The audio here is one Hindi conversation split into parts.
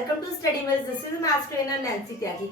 Welcome to study with this is maths trainer Nancy Tyagi.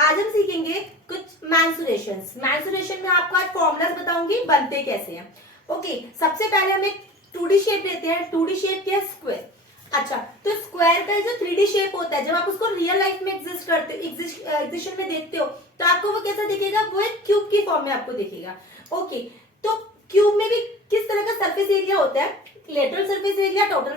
आज हम सीखेंगे कुछ मेंसुरेशंस। मेंसुरेशन में आपको आज फॉर्मूलाज बताऊंगी बनते कैसे हैं। ओके, सबसे पहले हम एक 2D शेप लेते हैं। 2D शेप क्या है? स्क्वायर। अच्छा, तो स्क्वायर का जो 3D शेप होता है, जब आप उसको रियल लाइफ में एग्जिस्टेशन में देखते हो तो आपको वो कैसा दिखेगा? वो एक क्यूब की फॉर्म में आपको दिखेगा। ओके, तो क्यूब में भी किस तरह का सरफेस एरिया होता है? Lateral surface area, total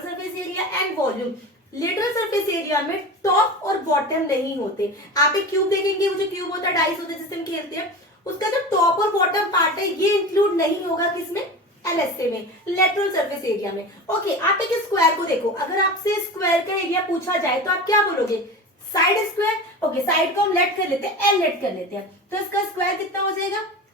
surface area and volume. Lateral surface area में टॉप और बॉटम नहीं होते। आप एक क्यूब देखेंगे, वो जो क्यूब होता है, डाइस होता है जिससे हम खेलते हैं, उसका जो टॉप और बॉटम पार्ट है ये इंक्लूड नहीं होगा किसमें? एलएसए में, लेटरल सरफेस एरिया में। ओके, आप एक स्क्वायर को देखो, अगर आपसे स्क्वायर का एरिया पूछा जाए तो आप क्या बोलोगे? Side square. ओके, साइड को हम लेट कर लेते हैं, एल लेट कर लेते हैं, तो इसका स्क्वायर कितना हो जाएगा?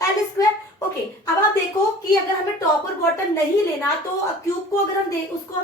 L square. ओके, अब आप देखो कि अगर हमें टॉप और बॉटम नहीं लेना तो क्यूब को अगर हम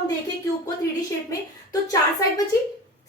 देखें क्यूब को 3D शेप में, तो 4 साइड बची,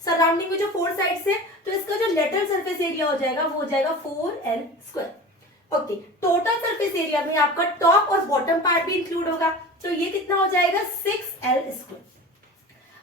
सराउंडिंग में जो 4 साइड्स है, तो इसका जो लेटरल सरफेस एरिया हो जाएगा वो हो जाएगा 4L square. Okay, total surface area में आपका टॉप और बॉटम पार्ट भी इंक्लूड होगा, तो ये कितना हो जाएगा? 6L square.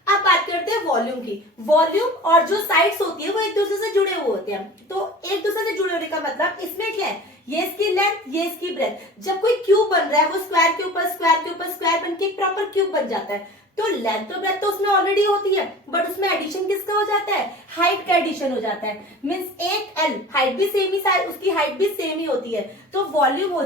अब बात करते हैं वॉल्यूम की। वॉल्यूम और जो साइड्स होती है वो एक दूसरे से जुड़े हुए होते हैं, तो एक दूसरे से जुड़े होने का मतलब इसमें क्या है? ये इसकी लेंथ, ये इसकी ब्रेथ। जब कोई क्यूब बन रहा है वो स्क्वायर के ऊपर स्क्वायर के ऊपर स्क्वायर बन के एक प्रॉपर क्यूब बन जाता है, तो लेंथ और ब्रेथ तो उसमें ऑलरेडी होती है, बट उसमें एडिशन किसका हो जाता है? हाइट का एडिशन हो जाता है। मींस एक एल, हाइट भी सेम ही, साइड उसकी हाइट भी सेम ही होती है, तो वॉल्यूम हो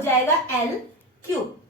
जाएगा L cube.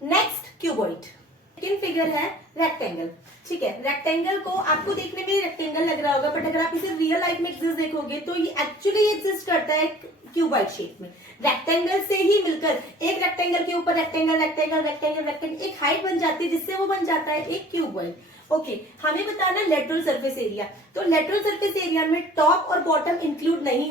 Next, cuboid. Second figure है रेक्टेंगल। ठीक है, रेक्टेंगल को आपको देखने में रेक्टेंगल लग रहा होगा, बट अगर आप इसे रियल लाइफ में एग्जिस्ट देखोगे तो ये एक्चुअली एग्जिस्ट करता है क्यूबॉइड शेप में। रेक्टेंगल से ही मिलकर एक रेक्टेंगल के ऊपर रेक्टेंगल रेक्टेंगल रेक्टेंगल रेक्टेंगल एक हाइट बन जाती है, जिससे वो बन जाता है एक क्यूबॉइड। ओके, हमें बताना लेटरल सरफेस एरिया। तो लेटरल सरफेस एरिया में टॉप और बॉटम इंक्लूड नहीं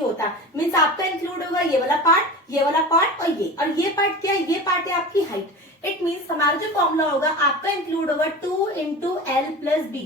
होता। मींस आपका इंक्लूड होगा ये वाला पार्ट, ये वाला पार्ट और ये पार्ट क्या है? ये पार्ट है आपकी हाइट। इट मीन्स हमारा जो फॉर्मूला होगा आपका इंक्लूड होगा 2 into L plus B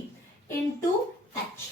into H.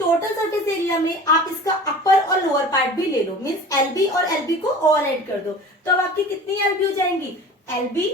Total surface area में आप इसका अपर और लोअर पार्ट भी ले लो, मीन्स एलबी और एलबी को और ऐड कर दो, तो अब आपकी कितनी एलबी हो जाएंगी? एलबी।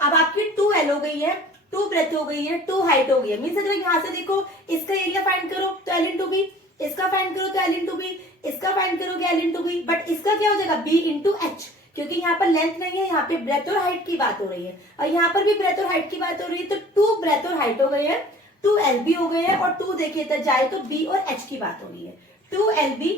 अब आपकी 2L हो गई है, 2 ब्रेथ हो गई है, 2 हाइट हो गई है। मीन्स अगर यहां से देखो, इसका एरिया फाइंड करो तो L इंटू बी, इसका फाइंड करो तो L इंटू बी, इसका फाइंड करोगे L इंटू बी, बट इसका क्या हो जाएगा? B इंटू एच, क्योंकि यहाँ पर लेंथ नहीं है, यहाँ पे ब्रेथ और हाइट की बात हो रही है, और यहाँ पर भी ब्रेथ और हाइट की बात हो रही है, तो 2 ब्रेथ और हाइट हो गई है, 2LB हो गए हैं, और 2 देखिए तो जाए तो B और H की बात हो रही है। 2LB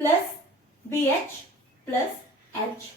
plus BH plus HL।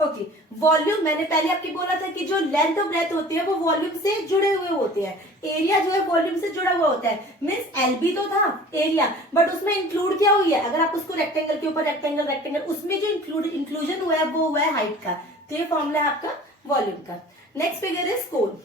Okay, volume मैंने पहले आपको बोला था कि जो लेंथ और ब्रेथ होती है वो वॉल्यूम से जुड़े हुए होते हैं। एरिया जो है वॉल्यूम से जुड़ा हुआ होता है। मींस LB तो था एरिया, बट उसमें इंक्लूड क्या हुई है? अगर आप उसको रेक्टेंगल के ऊपर रेक्टेंगल रेक्टेंगल, उसमें जो इंक्लूजन हुआ है वो हुआ है हाइट का, तो ये फॉर्मूला है आपका वॉल्यूम का। Next figure is cone.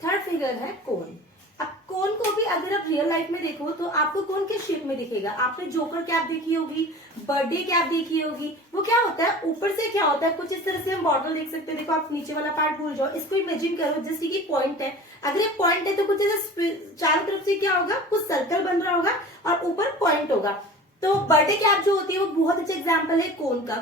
Third figure है कोन। अब कोन को भी अगर आप रियल लाइफ में देखो तो आपको कोन किस शेप में दिखेगा? आपने जोकर कैप देखी होगी, बर्थडे कैप देखी होगी। वो क्या होता है? ऊपर से क्या होता है? कुछ इस तरह से हम बॉटल देख सकते हैं। देखो, आप नीचे वाला पार्ट भूल जाओ, इसको इमेजिन करो जैसे कि पॉइंट है। अगर ये पॉइंट है तो कुछ ऐसे चारों तरफ से क्या होगा? कुछ सर्कल बन रहा होगा और ऊपर पॉइंट होगा। तो बर्थडे कैप जो होती है वो बहुत अच्छा एग्जाम्पल है कोन का।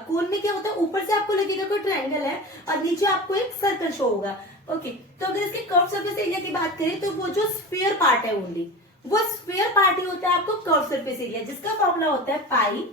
कोन में क्या होता है? ऊपर से आपको लगेगा कोई ट्रायंगल है और नीचे आपको एक सर्कल शो होगा। ओके, तो अगर इसके कर्व सरफेस एरिया की बात करें तो वो जो स्फीयर पार्ट है ओनली वो स्फीयर पार्ट ही होता है आपको कर्व सरफेस एरिया, जिसका फॉर्मूला होता है पाई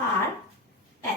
आर एल।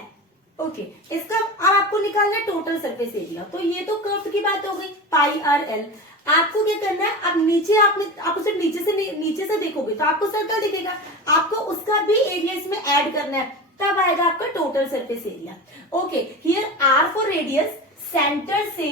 ओके, इसका अब आपको निकालना है टोटल सरफेस एरिया। तो ये तो कर्व की बात हो गई, पाई आर एल। आपको क्या करना है? अब नीचे आप उसे नीचे से देखोगे तो आपको सर्कल दिखेगा, आपको उसका भी एरिया इसमें ऐड करना है, तब आएगा आपका total surface area. Okay, here are for radius, centre से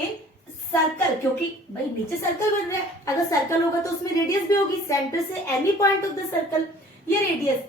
सर्कल, क्योंकि भाई नीचे सर्कल बन रहा है, अगर सर्कल होगा तो उसमें रेडियस भी होगी, सेंटर से any point of the circle, ये रेडियस।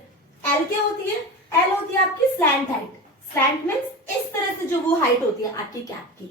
एल क्या होती है? एल होती है आपकी स्लैंट हाइट। स्लैंट मीन्स इस तरह से जो वो हाइट होती है आपकी कैप की,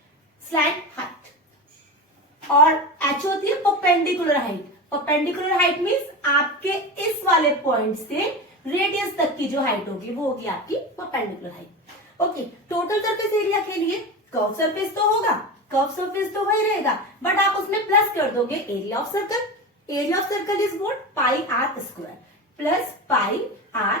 स्लैंट हाइट। और एच होती है perpendicular height. Perpendicular height means आपके इस वाले पॉइंट से रेडियस तक की जो हाइट होगी वो होगी आपकी perpendicular height. Okay, total surface area के लिए कर्व सरफेस तो होगा, कर्व सरफेस तो वही रहेगा, बट आप उसमें प्लस कर दोगे area of circle. Area of circle is what? Pi are square plus pi are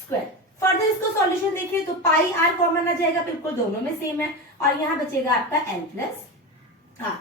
square. Further इसको सॉल्यूशन देखिए तो पाई आर कॉमन आ जाएगा, बिल्कुल दोनों में सेम है, और यहाँ बचेगा आपका एल प्लस आर।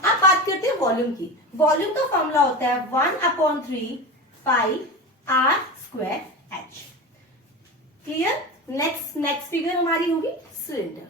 अब बात करते हैं वॉल्यूम की। वॉल्यूम का फॉर्मूला होता है 1/3 pi are square H. Clear. Next figure हमारी होगी सिलेंडर।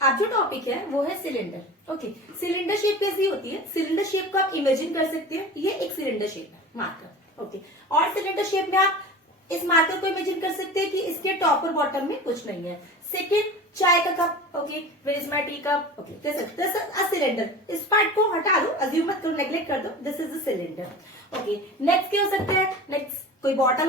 अब जो टॉपिक है वो है सिलेंडर। ओके, सिलेंडर शेप कैसी होती है? सिलेंडर शेप को आप इमेजिन कर सकते हैं, ये एक सिलेंडर शेप है मार्कर। ओके, और सिलेंडर शेप में आप इस मार्कर को इमेजिन कर सकते हैं कि इसके टॉप और बॉटम में कुछ नहीं है। सेकेंड, चाय का कप। Okay, where is my tea cup. Okay, this is a cylinder. इस पार्ट को हटा दो, अज्यूम मत करो, नेग्लेक्ट कर दो, this is a cylinder. Okay, next क्या हो सकता है? नेक्स्ट कोई बॉटल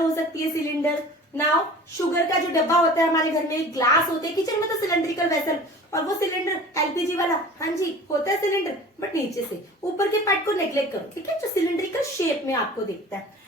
हो सकती है सिलेंडर। नाउ शुगर का जो डब्बा होता है हमारे घर में, ग्लास होते हैं, किचन में तो सिलेंड्रिकल वेसल, और वो सिलेंडर एलपीजी वाला, हाँ जी होता है सिलेंडर, बट नीचे से ऊपर के पार्ट को नेग्लेक्ट करो, ठीक है, जो सिलेंड्रिकल शेप में आपको दिखता है।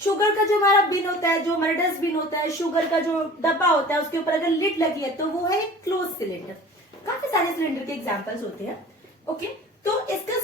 शुगर का जो हमारा बिन होता है, जो हमारा डस्टबिन होता है, शुगर का जो डब्बा होता है, उसके ऊपर अगर लिड लगी है तो वो है एक क्लोज सिलेंडर। काफी सारे सिलेंडर के एग्जांपल्स होते हैं। ओके, तो इसका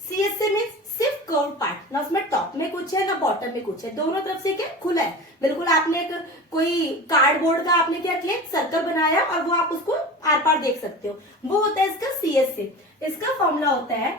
सीएसए में सिर्फ कर्व पार्ट, ना उसमें टॉप में कुछ है ना बॉटम में कुछ है, दोनों तरफ से क्या खुला है, बिल्कुल। आपने एक कोई कार्डबोर्ड का आपने क्या किया, सर्कल बनाया और वो आप उसको आर पार देख सकते हो, वो होता है इसका सीएसए। इसका फॉर्मूला होता है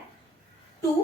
2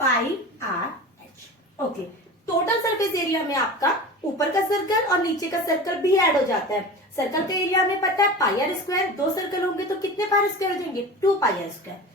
pi R H. Okay, total surface area में आपका ऊपर का सर्कल और नीचे का सर्कल भी ऐड हो जाता है। सर्कल का एरिया में पता है पाई आर स्क्वायर, 2 सर्कल होंगे तो कितने पाई स्क्वायर हो जाएंगे? 2 पाई आर स्क्वायर।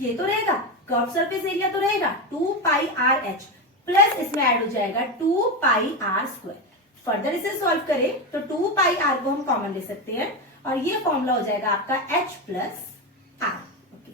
ये तो रहेगा, कर्व सरफेस एरिया तो रहेगा 2 पाई आर एच, प्लस इसमें ऐड हो जाएगा 2 पाई आर स्क्वायर। फर्दर इसे सॉल्व करें तो 2 पाई आर को हम कॉमन ले सकते हैं और ये फॉर्मूला हो जाएगा आपका H plus R. Okay,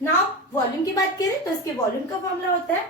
now volume की बात करें तो इसके वॉल्यूम का फॉर्मूला होता है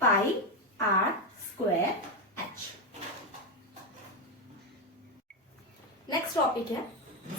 pi are square H. Next topic है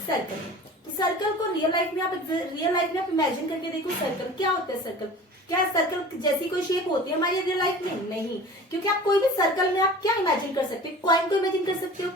सर्कल। सर्कल को रियल लाइफ में आप इमेजिन करके देखो, सर्कल क्या होता है? सर्कल क्या सर्कल जैसी कोई शेप होती है हमारी रियल लाइफ में? नहीं, क्योंकि आप कोई भी सर्कल में आप क्या इमेजिन कर सकते हो? कॉइन को इमेजिन कर सकते हो।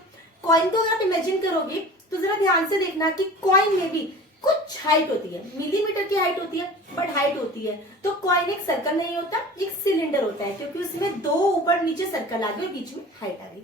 कॉइन को अगर आप इमेजिन करोगे तो जरा ध्यान से देखना कि कॉइन में भी कुछ हाइट होती है, मिलीमीटर की हाइट होती है, बट हाइट होती है। तो कॉइन एक सर्कल नहीं होता, एक सिलेंडर होता है, क्योंकि उसमें 2 ऊपर नीचे सर्कल आ गए, बीच में हाइट आ गई।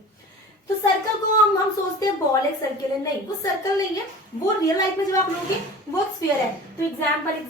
तो सर्कल को हम सोचते हैं बॉल एक सर्कल है, नहीं, वो सर्कल नहीं है, वो रियल लाइफ में जब आप लोगे वो स्फीयर है। तो एग्जाम्पल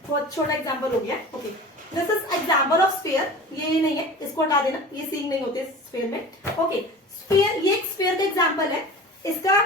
बहुत छोटा एग्जाम्पल हो गया। Okay, this is example of sphere. ये नहीं है, इसको हटा देना, ये सीन नहीं होते स्फीयर में। ओके, स्फीयर, ये एक स्फीयर का एग्जाम्पल है। इसका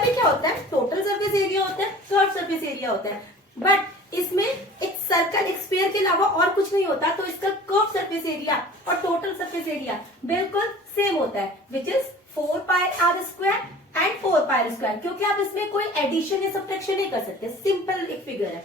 भी क्या होता है? टोटल सरफेस एरिया होता है, कर्व सरफेस एरिया होता है, बट इसमें एक सर्कल, एक स्फीयर के अलावा और कुछ नहीं होता। तो इसका कर्व सरफेस एरिया और टोटल सरफेस एरिया बिल्कुल सेम होता है, which is 4 pi are square and 4 pi are square, क्योंकि आप इसमें कोई एडिशन या सब्ट्रैक्शन नहीं कर सकते, सिंपल एक फिगर है।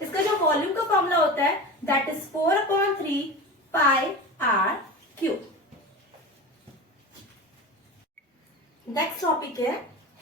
इसका जो वॉल्यूम का फॉर्मूला होता है that is 4/3 pi are cube. Next topic है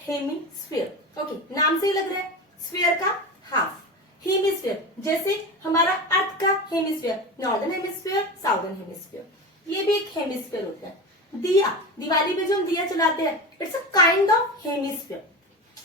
हेमीस्फीयर। ओके, नाम से ही लग रहा है, स्फीयर का हाफ। हेमीस्फीयर जैसे हमारा अर्थ का hemisphere, northern hemisphere, southern hemisphere, ये भी एक हेमीस्फीयर होता है। दिया, दिवाली पे जो हम दिया चलाते हैं, it's a kind of hemisphere.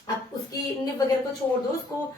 आप उसकी निब वगैरह को छोड़ दो, उसको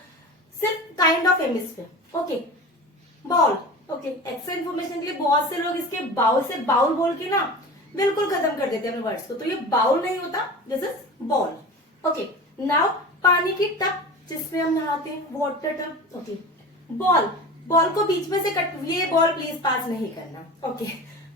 सिर्फ kind of hemisphere. Okay, bowl. Okay, extra information के लिए बहुत से लोग इसके बाउल से बाउल बोल के ना बिल्कुल खत्म कर देते हैं अपने वर्ड्स को, तो ये बाउल नहीं होता, this is ball. Okay, now पानी की टब जिसमें हम नहाते हैं, वाटर टब। ओके, बॉल को बीच में से कट, ये बॉल प्लीज पास नहीं करना। Okay,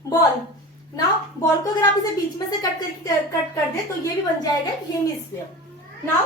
ball. नाउ बॉल को अगर आप इसे बीच में से कट कर दे तो ये भी बन जाएगा हेमीस्फीयर। नाउ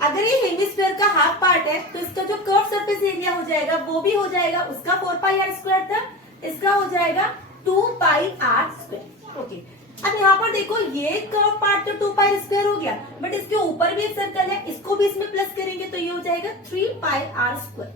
अगर ये हेमीस्फीयर का हाफ पार्ट है तो इसका जो कर्व सरफेस एरिया हो जाएगा वो भी हो जाएगा, उसका 4 पाई आर स्क्वायर था, इसका हो जाएगा 2 पाई आर स्क्वायर। ओके, अब यहाँ पर देखो, ये कर्व पार्ट तो 2 पाई स्क्वायर हो गया, बट इसके ऊपर भी एक सर्कल है, इसको भी इसमें प्लस करेंगे तो ये हो जाएगा 3 pi are square.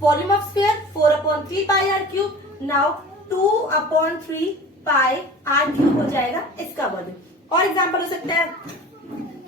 Volume of sphere 4/3 pi are cube. Now 2/3 pi are cube हो जाएगा इसका वॉल्यूम। और एग्जाम्पल हो सकता है,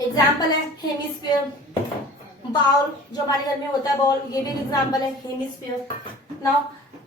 एग्जाम्पल है हेमीस्फीयर, बाउल जो हमारे घर में होता है बॉल, ये भी एग्जाम्पल है हेमीस्फीयर। नाउ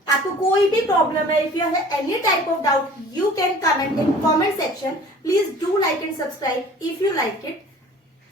आपको कोई भी प्रॉब्लम है, if you have any type of doubt, you can comment in comment section. Please do like and subscribe if you like it.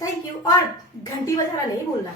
Thank you, और घंटी बजाना नहीं भूलना।